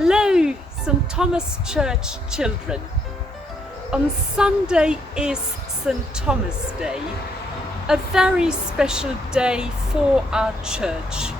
Hello, St. Thomas Church children. On Sunday is St. Thomas Day, a very special day for our church.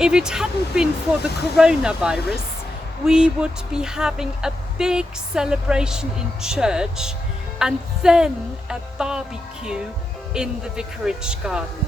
If it hadn't been for the coronavirus, we would be having a big celebration in church and then a barbecue in the vicarage garden.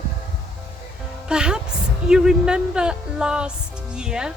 Perhaps you remember last year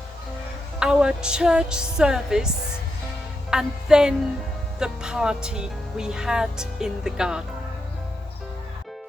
our church service and then the party we had in the garden.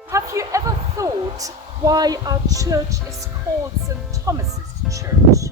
Have you ever thought why our church is called St. Thomas's Church?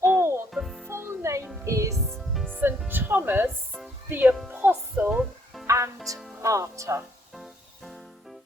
Or the full name is St. Thomas the Apostle and Martyr.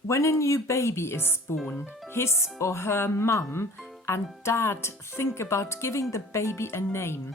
When a new baby is born, his or her mum and dad think about giving the baby a name.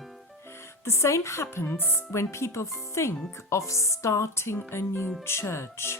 The same happens when people think of starting a new church.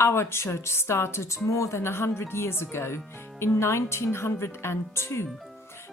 Our church started more than 100 years ago in 1902,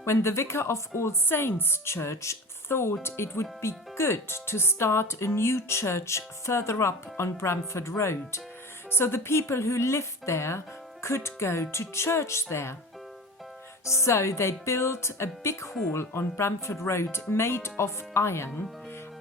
when the Vicar of All Saints Church thought it would be good to start a new church further up on Bramford Road, so the people who lived there could go to church there. So they built a big hall on Bramford Road made of iron,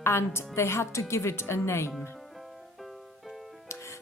and they had to give it a name.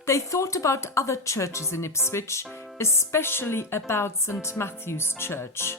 They thought about other churches in Ipswich, especially about St. Matthew's Church.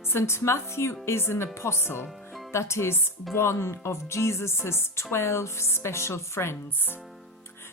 St. Matthew is an apostle, that is, one of Jesus' 12 special friends.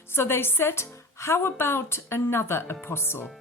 So they said, how about another apostle?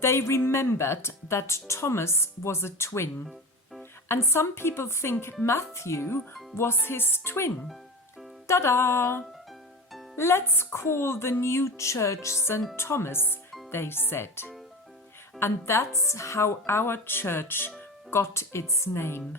They remembered that Thomas was a twin, and some people think Matthew was his twin. Ta-da! Let's call the new church St. Thomas, they said. And that's how our church got its name.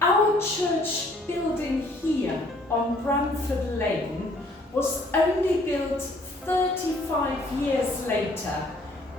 Our church building here on Bramford Lane was only built 35 years later,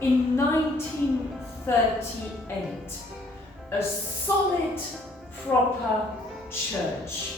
in 1938, a solid, proper church.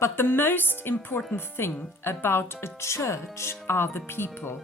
But the most important thing about a church are the people.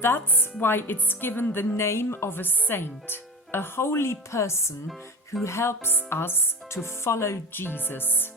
That's why it's given the name of a saint, a holy person who helps us to follow Jesus.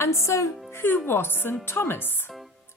And so, who was St. Thomas?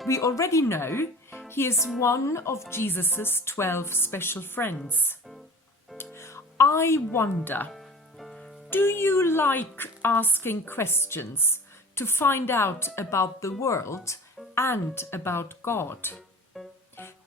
We already know he is one of Jesus' 12 special friends. I wonder, do you like asking questions to find out about the world and about God?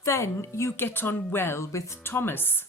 Then you get on well with Thomas.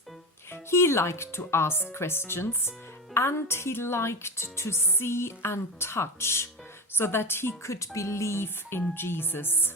He liked to ask questions and he liked to see and touch so that he could believe in Jesus.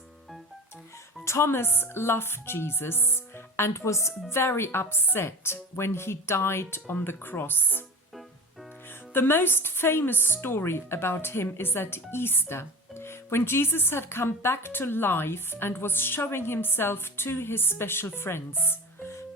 Thomas loved Jesus and was very upset when he died on the cross. The most famous story about him is at Easter, when Jesus had come back to life and was showing himself to his special friends,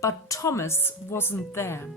but Thomas wasn't there.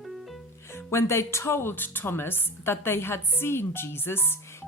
When they told Thomas that they had seen Jesus,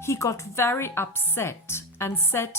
he got very upset and said,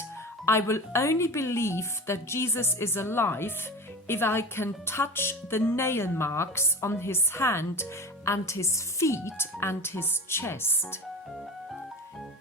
I will only believe that Jesus is alive if I can touch the nail marks on his hand and his feet and his chest.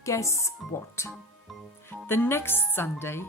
Guess what? The next Sunday,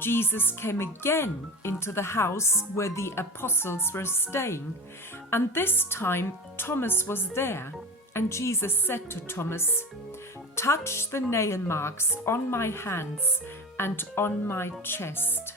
Jesus came again into the house where the apostles were staying, and this time Thomas was there, and Jesus said to Thomas, touch the nail marks on my hands and on my chest.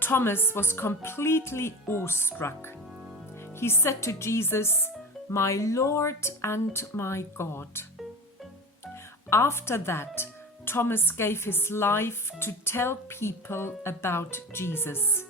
Thomas was completely awestruck. He said to Jesus, my Lord and my God. After that, Thomas gave his life to tell people about Jesus.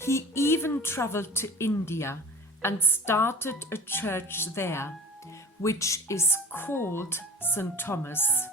He even traveled to India and started a church there, which is called St. Thomas.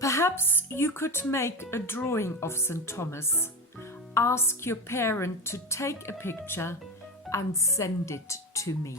Perhaps you could make a drawing of St. Thomas. Ask your parent to take a picture and send it to me.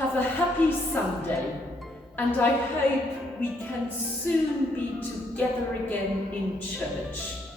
Have a happy Sunday, and I hope we can soon be together again in church.